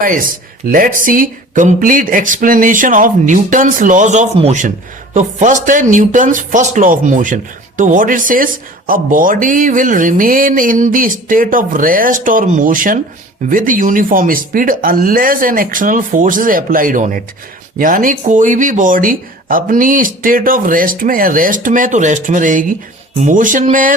Guys, let's see complete explanation of Newton's laws of motion. तो first है Newton's first law of motion. तो what it says, a body will remain in the state of rest और motion with uniform speed unless an external force is applied on it. यानी कोई भी body अपनी state of rest में, या rest में तो रेस्ट में रहेगी, मोशन में है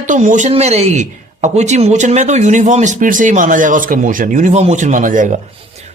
तो मोशन में रहेगी. अब कोई चीज मोशन में तो यूनिफॉर्म स्पीड से ही माना जाएगा, उसका मोशन यूनिफॉर्म मोशन माना जाएगा.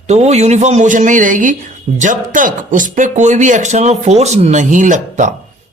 तो वो यूनिफॉर्म मोशन में ही रहेगी जब तक उस पर कोई भी एक्सटर्नल फोर्स नहीं लगता.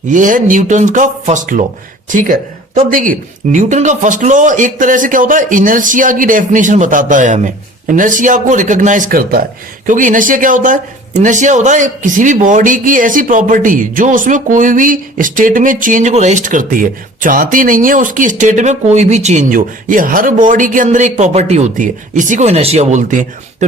ये है न्यूटन का फर्स्ट लॉ. ठीक है, तो अब देखिए न्यूटन का फर्स्ट लॉ एक तरह से क्या होता है, इनर्शिया की डेफिनेशन बताता है, हमें इनर्शिया को रिकॉग्नाइज करता है. क्योंकि इनर्शिया क्या होता है, इनर्शिया होता है किसी भी बॉडी की ऐसी प्रॉपर्टी जो उसमें कोई भी स्टेट में चेंज को रेजिस्ट करती है, चाहती नहीं है उसकी स्टेट में कोई भी चेंज हो. ये हर बॉडी के अंदर एक प्रॉपर्टी होती है, इसी को इनर्शिया बोलते हैं. तो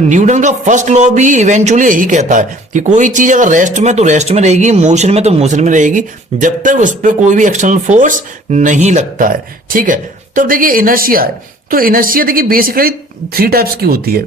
न्यूटन का फर्स्ट लॉ भी इवेंचुअली यही कहता है कि कोई चीज अगर रेस्ट में तो रेस्ट में रहेगी, मोशन में तो मोशन में रहेगी, जब तक उस पर कोई भी एक्सटर्नल फोर्स नहीं लगता है. ठीक है, तो अब देखिए इनर्शिया है, तो इनर्शिया देखिए बेसिकली 3 टाइप्स की होती है.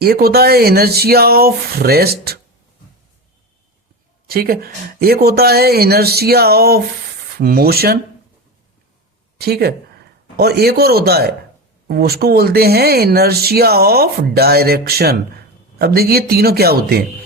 एक होता है इनर्शिया ऑफ रेस्ट, ठीक है, एक होता है इनर्शिया ऑफ मोशन, ठीक है, और एक और होता है उसको बोलते हैं इनर्शिया ऑफ डायरेक्शन. अब देखिए तीनों क्या होते हैं.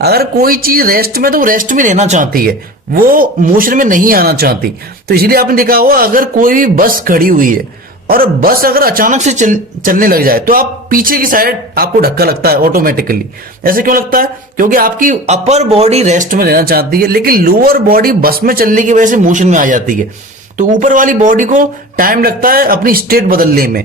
अगर कोई चीज रेस्ट में तो वो रेस्ट में रहना चाहती है, वो मोशन में नहीं आना चाहती. तो इसलिए आपने देखा होगा अगर कोई भी बस खड़ी हुई है और बस अगर अचानक से चलने लग जाए तो आप पीछे की साइड आपको धक्का लगता है ऑटोमेटिकली. ऐसे क्यों लगता है, क्योंकि आपकी अपर बॉडी रेस्ट में रहना चाहती है लेकिन लोअर बॉडी बस में चलने की वजह से मोशन में आ जाती है. तो ऊपर वाली बॉडी को टाइम लगता है अपनी स्टेट बदलने में,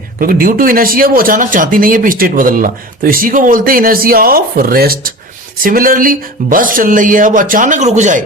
क्योंकि ड्यू टू इनर्शिया वो अचानक चाहती नहीं है अपनी स्टेट बदलना. तो इसी को बोलते हैं इनर्शिया ऑफ रेस्ट. सिमिलरली बस चल रही है, अब अचानक रुक जाए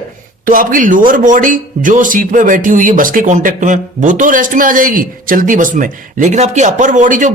तो आपकी लोअर बॉडी जो सीट पे बैठी हुई है बस के कांटेक्ट में, वो तो रेस्ट में आ जाएगी चलती बस में, लेकिन आपकी अपर बॉडी जो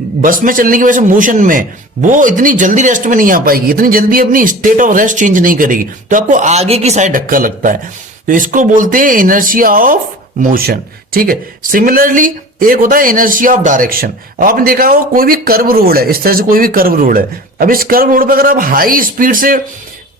बस में चलने की वजह से मोशन में, वो इतनी जल्दी रेस्ट में नहीं आ पाएगी, इतनी जल्दी अपनी स्टेट ऑफ रेस्ट चेंज नहीं करेगी, तो आपको आगे की साइड धक्का लगता है. तो इसको बोलते हैं इनर्शिया ऑफ मोशन. ठीक है, सिमिलरली एक होता है इनर्शिया ऑफ डायरेक्शन. अब आपने देखा हो कोई भी कर्व रोड है, इस तरह से कोई भी कर्व रोड है, अब इस कर्व रोड पर अगर आप हाई स्पीड से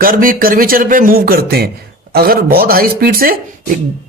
कर्वेचर पे मूव करते हैं, अगर बहुत हाई स्पीड से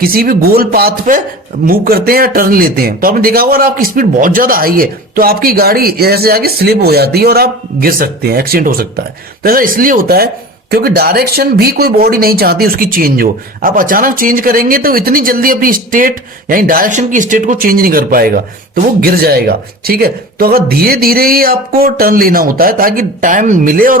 किसी भी गोल पाथ पे मूव करते हैं या टर्न लेते हैं, तो आपने देखा होगा आपकी स्पीड बहुत ज्यादा हाई है तो आपकी गाड़ी ऐसे आगे स्लिप हो जाती है और आप गिर सकते हैं, एक्सीडेंट हो सकता है. तो ऐसा इसलिए होता है क्योंकि डायरेक्शन भी कोई बॉडी नहीं चाहती उसकी चेंज हो. आप अचानक चेंज करेंगे तो इतनी जल्दी अपनी स्टेट यानी डायरेक्शन की स्टेट को चेंज नहीं कर पाएगा, तो वो गिर जाएगा. ठीक है, तो अगर धीरे धीरे ही आपको टर्न लेना होता है ताकि टाइम मिले और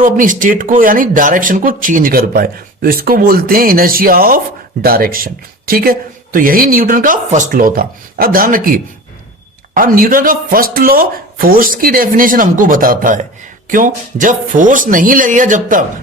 वो अपनी स्टेट को यानी डायरेक्शन को चेंज कर पाए, तो इसको बोलते हैं इनर्शिया ऑफ डायरेक्शन. ठीक है, तो यही न्यूटन का फर्स्ट लॉ था. अब ध्यान रखिए, अब न्यूटन का फर्स्ट लॉ फोर्स की डेफिनेशन हमको बताता है. क्यों, जब फोर्स नहीं लगेगा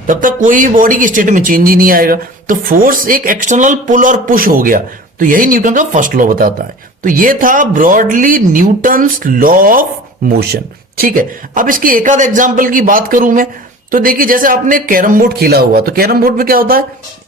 तब तक कोई भी बॉडी की स्टेट में चेंज ही नहीं आएगा. तो फोर्स एक एक्सटर्नल पुल और पुश हो गया, तो यही न्यूटन का फर्स्ट लॉ बताता है. तो ये था broadly Newton's law of motion. ठीक है, अब इसकी एक आध एग्जांपल की बात करूं मैं, तो देखिए जैसे आपने कैरम बोर्ड खेला हुआ, तो कैरम बोर्ड पे क्या होता है,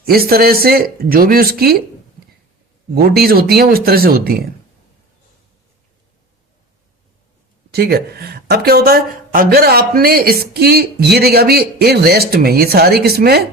इस तरह से जो भी उसकी गोटीज होती हैं वो इस तरह से होती हैं. ठीक है, अब क्या होता है, अगर आपने इसकी ये देखिए अभी एक रेस्ट में, ये सारी किसमें,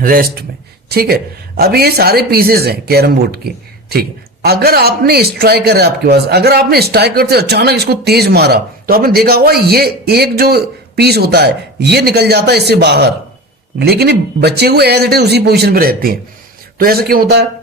रेस्ट में. ठीक है, अभी ये सारे पीसेस हैं कैरम बोर्ड के. ठीक है, अगर आपने स्ट्राइकर है आपके पास, अगर आपने स्ट्राइकर से अचानक इसको तेज मारा तो आपने देखा हुआ ये एक जो पीस होता है ये निकल जाता है इससे बाहर, लेकिन बच्चे को एज इट इज उसी पोजीशन पे रहते हैं. तो ऐसा क्यों होता है,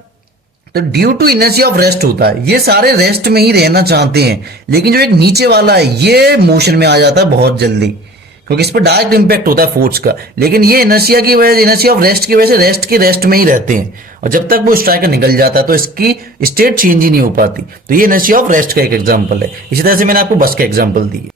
तो due to inertia of rest होता है. ये सारे रेस्ट में ही रहना चाहते हैं, लेकिन जो एक नीचे वाला है ये मोशन में आ जाता है बहुत जल्दी, क्योंकि इस पर डायरेक्ट इंपैक्ट होता है फोर्स का. लेकिन ये इनर्शिया की वजह से, इनर्शिया ऑफ रेस्ट की वजह से रेस्ट के रेस्ट में ही रहते हैं, और जब तक वो स्ट्राइकर निकल जाता है तो इसकी स्टेट चेंज ही नहीं हो पाती. तो ये इनर्शिया ऑफ रेस्ट का एक एग्जाम्पल है. इसी तरह से मैंने आपको बस का एग्जाम्पल दी.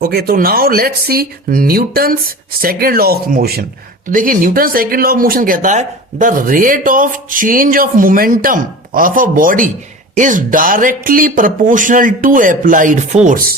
ओके, तो now let's see Newton's second law of motion. तो देखिए Newton second law of motion कहता है the rate of change of momentum of a body is directly proportional to applied force.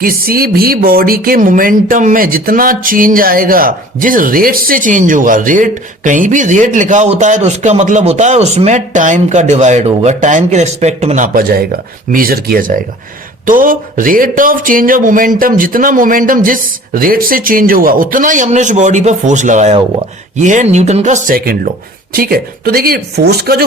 किसी भी body के momentum में जितना चेंज आएगा, जिस रेट से चेंज होगा, रेट कहीं भी रेट लिखा होता है तो उसका मतलब होता है उसमें टाइम का डिवाइड होगा, टाइम के रेस्पेक्ट में नापा जाएगा, मेजर किया जाएगा. तो rate of change of momentum, जितना मोमेंटम जिस रेट से चेंज होगा उतना ही हमने उस बॉडी पर फोर्स लगाया होगा। ये है न्यूटन का सेकंड लॉ। ठीक है, तो देखिए फोर्स का जो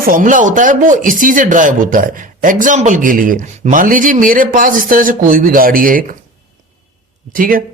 फॉर्मूला होता है वो इसी से ड्राइव होता है। एग्जांपल के लिए मान लीजिए मेरे पास इस तरह से कोई भी गाड़ी है एक, ठीक है,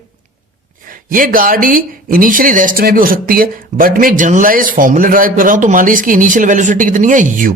ये गाड़ी इनिशियली रेस्ट में भी हो सकती है, बट मैं एक जनरलाइज फॉर्मूला ड्राइव कर रहा हूं, तो मान लीजिए इसकी इनिशियल वेलोसिटी कितनी है, u।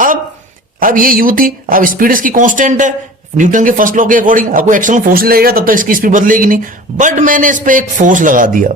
अब ये u थी, अब स्पीड इसकी कांस्टेंट है न्यूटन के फर्स्ट लॉ के अकॉर्डिंग, आपको एक्सटर्नल फोर्स लगेगा तब तक इसकी स्पीड बदलेगी नहीं, बट मैंने इस पे एक फोर्स लगा दिया,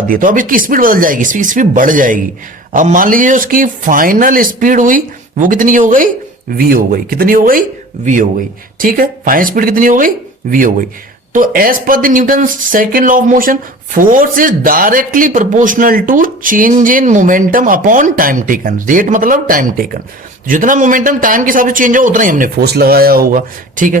तो अब इसकी स्पीड बदल जाएगी, इसकी स्पीड बढ़ जाएगी। अब मान लीजिए उसकी फाइनल स्पीड हुई वो कितनी हो गई, v हो गई, कितनी हो गई, v हो गई। ठीक है, फाइनल स्पीड कितनी हो गई, v हो गई। तो as per the Newton second law of motion, force is directly proportional to change in momentum upon time taken. Rate मतलब टाइम टेकन, जितना मोमेंटम टाइम के हिसाब से चेंज हो उतना ही हमने फोर्स लगाया होगा। ठीक है,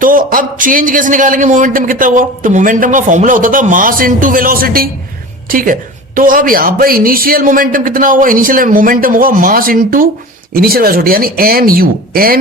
तो अब चेंज कैसे निकालेंगे, मोमेंटम कितना हुआ, तो मोमेंटम का फॉर्मूला होता था मास इनटू वेलोसिटी। ठीक है, तो अब यहां पर इनिशियल मोमेंटम कितना हुआ, इनिशियल मोमेंटम होगा मास इनटू इनिशियल वेलोसिटी यानी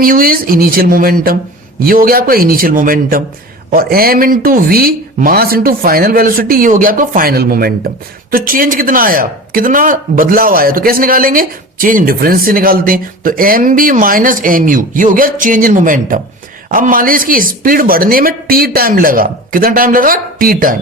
mu इज इनिशियल मोमेंटम, ये हो गया आपका इनिशियल मोमेंटम, और m into V mass into final velocity, ये हो गया आपका फाइनल मोमेंटम। तो चेंज कितना आया, कितना बदलाव आया, तो कैसे निकालेंगे, चेंज डिफरेंस से निकालते हैं। तो M V minus M U, ये हो गया चेंज इन मोमेंटम। अब मान लीजिए इसकी स्पीड बढ़ने में टी टाइम लगा, कितना टाइम लगा, टी टाइम,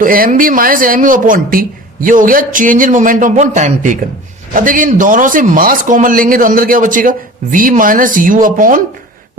तो M V minus M U upon T, ये हो गया change in momentum upon time taken. अब देखिए इन दोनों से मास कॉमन लेंगे तो अंदर क्या बचेगा, v माइनस यू अपॉन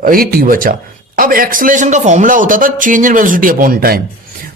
ये टी बचा। अब एक्सेलरेशन का फॉर्मूला होता था change in velocity upon time,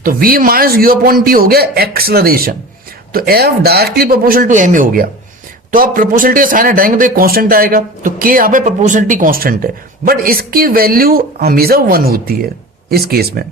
तो v minus U upon T हो गया एक्सेलरेशन, तो f directly proportional to m हो गया। तो आप प्रोपोर्शनलिटी का साइन हटाएंगे तो एक कांस्टेंट आएगा, तो k यहाँ पे प्रोपोर्शनलिटी कांस्टेंट है, बट इसकी वैल्यू हमेशा 1 होती है इस केस में।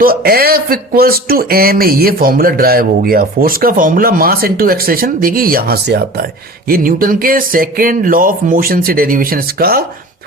तो F equals to M A, ये फॉर्मूला ड्राइव हो गया। फोर्स का फॉर्मूला मास इनटू एक्सेलरेशन, देखिए यहां से आता है, ये न्यूटन के सेकेंड लॉ ऑफ मोशन से डेरिवेशन इसका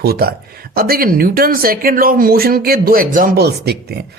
होता है। अब देखिए Newton second law of motion के दो एग्जांपल्स देखते हैं।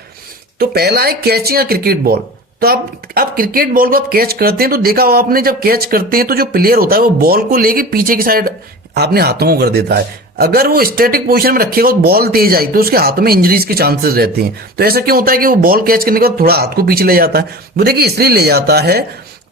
तो पहला है कैचिंग अ क्रिकेट बॉल। तो आप क्रिकेट बॉल को आप कैच करते हैं तो देखा हो आपने, जब कैच करते हैं तो जो प्लेयर होता है वो बॉल को लेके पीछे की साइड अपने हाथों को कर देता है। अगर वो स्टैटिक पोजीशन में रखेगा तो बॉल तेज आई तो उसके हाथों में इंजरीज के चांसेस रहते हैं। तो ऐसा क्यों होता है कि वो बॉल कैच करने के बाद थोड़ा हाथ को पीछे ले जाता है, वो देखिए इसलिए ले जाता है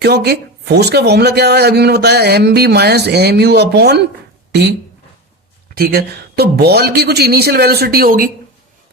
क्योंकि फोर्स का फॉर्मूला क्या है, अभी मैंने बताया M V minus M U upon T. ठीक है, तो बॉल की कुछ इनिशियल वेलोसिटी होगी,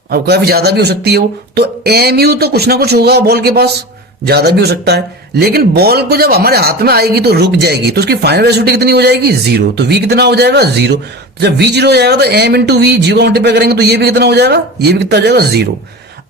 अब काफी ज्यादा भी हो सकती है वो, तो एम यू तो कुछ ना कुछ होगा बॉल के पास, ज्यादा भी हो सकता है, लेकिन बॉल को जब हमारे हाथ में आएगी तो रुक जाएगी, तो उसकी फाइनल वेलोसिटी कितनी हो जाएगी, 0। तो v कितना हो जाएगा, 0। तो जब v 0 हो जाएगा तो m into V, zero multiply करेंगे तो ये भी कितना हो जाएगा, ये भी कितना हो जाएगा, 0।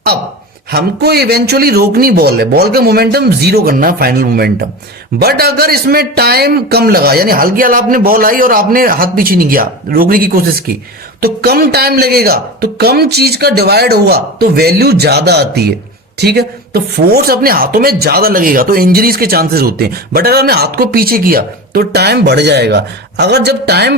अब हमको इवेंचुअली रोकनी बॉल है, बॉल का मोमेंटम 0 करना है फाइनल मोमेंटम, बट अगर इसमें टाइम कम लगा, यानी हल्की हाल आपने बॉल आई और आपने हाथ पीछे नहीं किया, रोकने की कोशिश की, तो कम टाइम लगेगा, तो कम चीज का डिवाइड हुआ तो वैल्यू ज्यादा आती है। ठीक है, तो फोर्स अपने हाथों में ज्यादा लगेगा तो इंजरीज के चांसेस होते हैं, बट अगर आपने हाथ को पीछे किया तो टाइम बढ़ जाएगा। अगर जब टाइम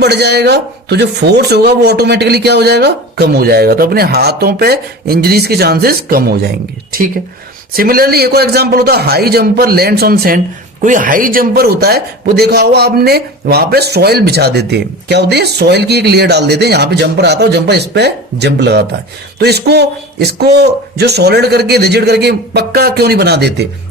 बढ़ जाएगा तो जो फोर्स होगा वो ऑटोमेटिकली क्या हो जाएगा, कम हो जाएगा, तो अपने हाथों पे इंजरीज के चांसेस कम हो जाएंगे। ठीक है, सिमिलरली एक और एग्जांपल होता है high jumper lands on sand. कोई हाई जंपर होता है, वो देखा होगा आपने, वहां पे सॉइल बिछा देते हैं, क्या होते हैं, सॉइल की एक लेयर डाल देते हैं, यहाँ पे जंपर आता है, जंपर इस पे जंप लगाता है। तो इसको जो सॉलिड करके रिजिड करके पक्का क्यों नहीं बना देते,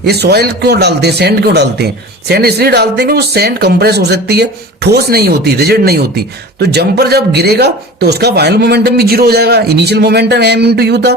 ये सॉइल क्यों डालते हैं, सैंड क्यों डालते हैं, सैंड इसलिए डालते हैं कि वो सैंड कंप्रेस हो सकती है, ठोस नहीं होती, रिजिड नहीं होती, तो जंपर जब गिरेगा तो उसका फाइनल मोमेंटम भी 0 हो जाएगा, initial momentum m into you था,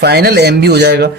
फाइनल m भी हो जाएगा,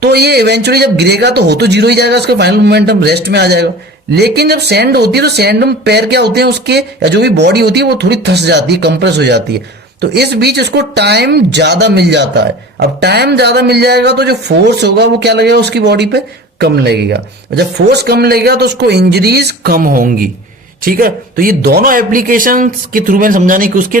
तो ये इवेंचुअली जब गिरेगा तो हो तो 0 ही जाएगा, उसका फाइनल मोमेंटम रेस्ट में आ जाएगा। लेकिन जब सैंड होती है तो सैंड में पैर क्या होते हैं उसके, या जो भी बॉडी होती है वो थोड़ी थस जाती है, कंप्रेस हो जाती है, तो इस बीच उसको टाइम ज्यादा मिल जाता है। अब टाइम ज्यादा मिल जाएगा तो जो फोर्स होगा वो क्या लगेगा, उसकी बॉडी पे कम लगेगा, जब फोर्स कम लगेगा तो उसको इंजरीज कम होंगी। ठीक है, तो ये दोनों एप्लीकेशंस के थ्रू मैंने समझाने की उसके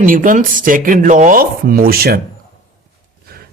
Newton second law of motion.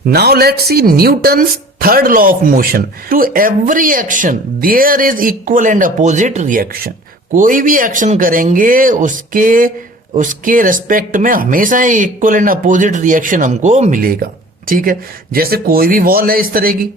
Now let's see Newton's third law of motion. To every action there is equal and opposite reaction. कोई भी एक्शन करेंगे उसके रेस्पेक्ट में हमेशा इक्वल एंड अपोजिट रिएक्शन हमको मिलेगा। ठीक है, जैसे कोई भी वॉल है इस तरह की,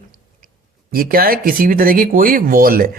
ये क्या है, किसी भी तरह की कोई वॉल है,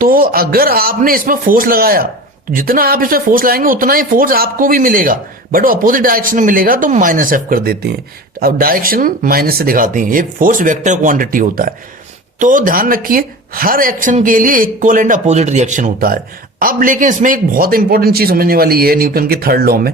तो अगर आपने इसमें फोर्स लगाया तो जितना आप इस पे फोर्स लाएंगे उतना ही फोर्स आपको भी मिलेगा, बट वो अपोजिट डायरेक्शन में मिलेगा तो माइनस एफ कर देते हैं। अब डायरेक्शन माइनस से दिखाते हैं, ये फोर्स वेक्टर क्वांटिटी होता है। तो ध्यान रखिए हर एक्शन के लिए इक्वल एंड अपोजिट रिएक्शन होता है। अब लेकिन इसमें एक बहुत इंपॉर्टेंट चीज समझने वाली है न्यूटन के थर्ड लॉ में,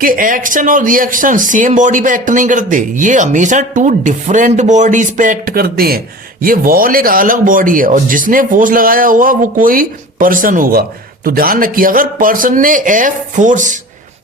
कि एक्शन और रिएक्शन सेम बॉडी पे एक्ट नहीं करते, ये हमेशा टू डिफरेंट बॉडीज पे एक्ट करते हैं। ये वॉल एक अलग बॉडी है और जिसने फोर्स लगाया हुआ वो कोई पर्सन होगा। तो ध्यान रखिए अगर पर्सन ने एफ फोर्स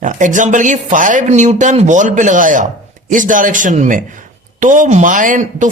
एग्जांपल की 5 न्यूटन वॉल पे लगाया इस डायरेक्शन में, तो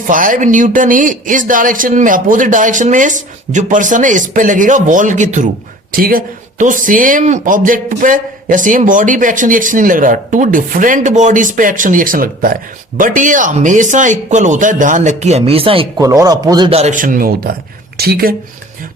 5 न्यूटन ही इस डायरेक्शन में अपोजिट डायरेक्शन में इस जो पर्सन है इस पे लगेगा वॉल के थ्रू, ठीक है। तो सेम ऑब्जेक्ट पे या सेम बॉडी पे एक्शन रिएक्शन नहीं लग रहा, टू डिफरेंट बॉडीज पे एक्शन रिएक्शन लगता है, बट ये हमेशा इक्वल होता है। ध्यान रखिए हमेशा इक्वल और अपोजिट डायरेक्शन में होता है, ठीक है।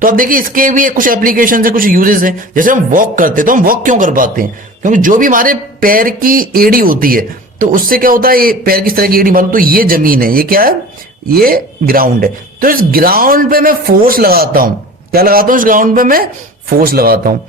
तो अब देखिए इसके भी कुछ एप्लीकेशन है, कुछ यूजेस हैं। जैसे हम वॉक करते हैं तो हम वॉक क्यों कर पाते हैं, क्योंकि जो भी हमारे पैर की एड़ी होती है तो उससे क्या होता है, ये पैर किस तरह की एड़ी मालूम, तो ये जमीन है, ये क्या है, ये ग्राउंड है। तो इस ग्राउंड पे मैं फोर्स लगाता हूं, क्या लगाता हूं, इस ग्राउंड पे मैं फोर्स लगाता हूं।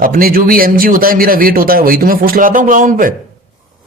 अपने जो भी mg होता है मेरा वेट होता है वही तो मैं फोर्स लगाता हूं ग्राउंड पे।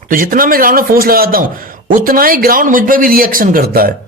तो जितना मैं ग्राउंड में फोर्स लगाता हूं उतना ही ग्राउंड मुझ पे भी रिएक्शन करता है,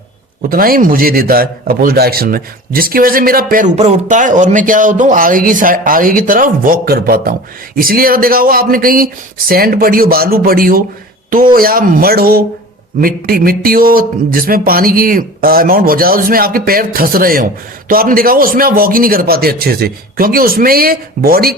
उतना ही मुझे देता है अपोजिट डायरेक्शन में, जिसकी वजह से मेरा पैर ऊपर उठता है और मैं क्या होता हूं आगे की तरफ वॉक कर पाता हूं। इसलिए अगर देखा हुआ आपने कहीं सैंड पड़ी हो, बालू पड़ी हो तो, या मड हो, मिट्टी हो जिसमें पानी की अमाउंट बहुत ज्यादा हो, जिसमें आपके पैर धंस रहे हो, तो आपने देखा होगा उसमें आप वॉक ही नहीं कर पाते अच्छे से, क्योंकि उसमें ये बॉडी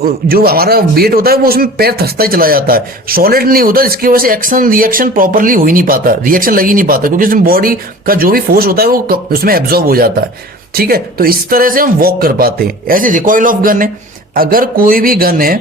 जो हमारा वेट होता है वो उसमें पैर धंसता ही चला जाता है, सॉलिड नहीं होता, जिसकी वजह से एक्शन रिएक्शन प्रॉपरली हो ही नहीं पाता, रिएक्शन लग ही नहीं पाता, क्योंकि उसमें बॉडी का जो भी फोर्स होता है वो उसमें एब्जॉर्ब हो जाता है, ठीक है। तो इस तरह से हम वॉक कर पाते हैं। ऐसे रिकॉइल ऑफ गन है, अगर कोई भी गन है,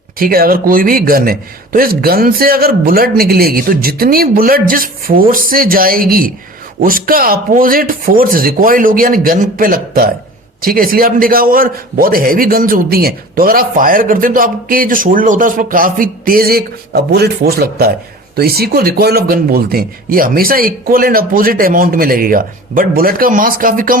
ठीक है, अगर कोई भी गन है तो इस गन से अगर बुलेट निकलेगी तो जितनी बुलेट जिस फोर्स से जाएगी उसका अपोजिट फोर्स रिकॉइल होगी, यानी गन पे लगता है, ठीक है। इसलिए आपने देखा होगा अगर बहुत हैवी गन्स होती हैं तो अगर आप फायर करते हैं तो आपके जो शोल्डर होता है उस पर काफी तेज एक अपोजिट फोर्स लगता है, तो इसी को रिकॉइल ऑफ गन बोलते हैं। ये हमेशा इक्वल एंड अपोजिट अमाउंट में लगेगा, बट बुलेट का मास काफी कम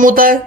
होता है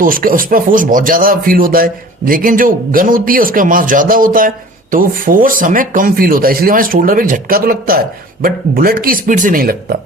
तो उस पर फोर्स बहुत ज्यादा फील होता है, लेकिन जो गन होती है उसका मास ज्यादा होता है तो फोर्स हमें कम फील होता है, इसलिए हमारे शोल्डर पे झटका तो लगता है बट बुलेट की स्पीड से नहीं लगता,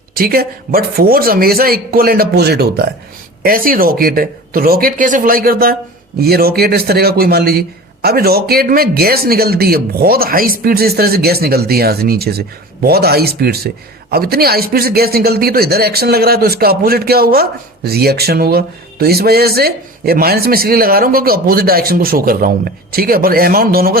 ठीक है। बट फोर्स हमेशा इक्वल एंड अपोजिट होता है। ऐसी रॉकेट है, तो रॉकेट कैसे फ्लाई करता है, ये रॉकेट इस तरह का कोई मान लीजिए, अब रॉकेट में गैस निकलती है बहुत हाई स्पीड से, इस तरह से गैस निकलती है यहां से नीचे से बहुत हाई स्पीड से। अब इतनी हाई स्पीड से गैस निकलती है तो इधर एक्शन लग रहा है तो इसका अपोजिट क्या होगा, रिएक्शन होगा। तो इस वजह से ये माइनस में इसलिए लगा रहा हूं क्योंकि अपोजिट डायरेक्शन को शो कर रहा हूं मैं, ठीक है, पर अमाउंट दोनों का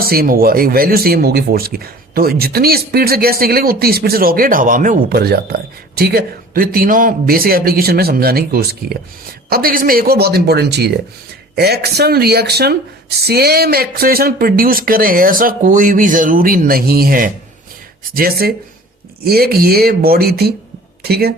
सेम होगा, एक वैल्यू सेम होगी फोर्स की। तो जितनी स्पीड से गैस निकलेगी उतनी स्पीड से रॉकेट हवा में ऊपर जाता है, ठीक है। तो ये तीनों बेसिक एप्लीकेशन में समझाने की कोशिश की है। अब देखिए इसमें एक और बहुत इंपॉर्टेंट चीज है, action reaction same acceleration produce करें ऐसा कोई भी जरूरी नहीं है। जैसे एक ये बॉडी थी, ठीक है,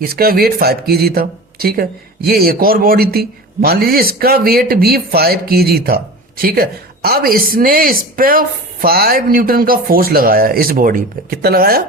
इसका वेट 5 kg था, ठीक है, ये एक और बॉडी थी, मान लीजिए इसका वेट भी 5 kg था, ठीक है। अब इसने इस पे 5 न्यूटन का फोर्स लगाया, इस बॉडी पे कितना लगाया,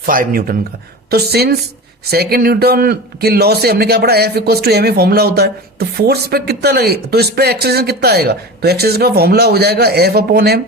5 न्यूटन का। तो सिंस सेकेंड न्यूटन के लॉ से हमने क्या पढ़ा, F = ma फॉर्मूला होता है, तो फोर्स पे कितना लगे तो इस पे एक्सेलरेशन कितना आएगा, तो एक्सेलरेशन का फॉर्मूला हो जाएगा F/m,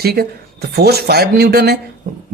ठीक है। तो फोर्स 5 न्यूटन है,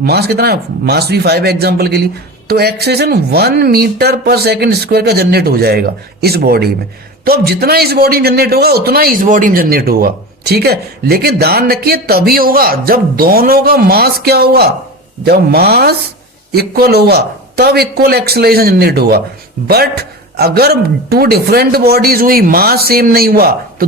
मास कितना है, मास भी 5 है एग्जांपल के लिए, तो एक्सेलरेशन 1 मीटर/सेकंड स्क्वायर का जनरेट हो जाएगा इस बॉडी में। तो अब जितना इस बॉडी में जनरेट होगा उतना इस बॉडी में जनरेट होगा, ठीक है। लेकिन ध्यान रखिए तभी होगा जब दोनों का मास क्या होगा, जब मास इक्वल होगा तब इक्वल एक्सेलरेशन जनरेट होगा। बट अगर टू डिफरेंट बॉडीज हुई, मास सेम नहीं हुआ, तो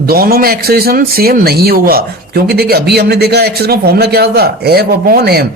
दोनों में एक्सेलरेशन सेम नहीं होगा, क्योंकि देखिए अभी हमने देखा एक्सेलरेशन का फॉर्मूला क्या था, F/m।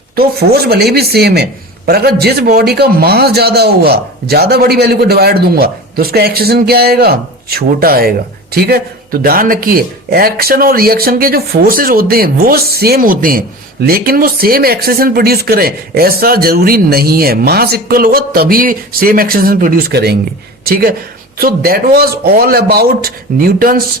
तो फोर्स भले भी सेम है, पर अगर जिस बॉडी का मास ज्यादा होगा, ज्यादा बड़ी वैल्यू को डिवाइड दूंगा तो उसका एक्सेलरेशन क्या आएगा, छोटा आएगा, ठीक है। तो ध्यान रखिए एक्शन और रिएक्शन के जो फोर्सेस होते हैं वो सेम होते हैं, लेकिन वो सेम एक्सेलरेशन प्रोड्यूस करें ऐसा जरूरी नहीं है। मास इक्वल होगा तभी सेम एक्सेलरेशन प्रोड्यूस करेंगे, ठीक है। So that was all about Newton's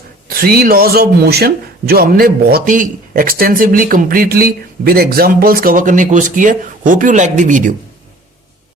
3 laws of motion, जो हमने बहुत ही extensively completely with examples cover करने की कोशिश की है। Hope you like the video.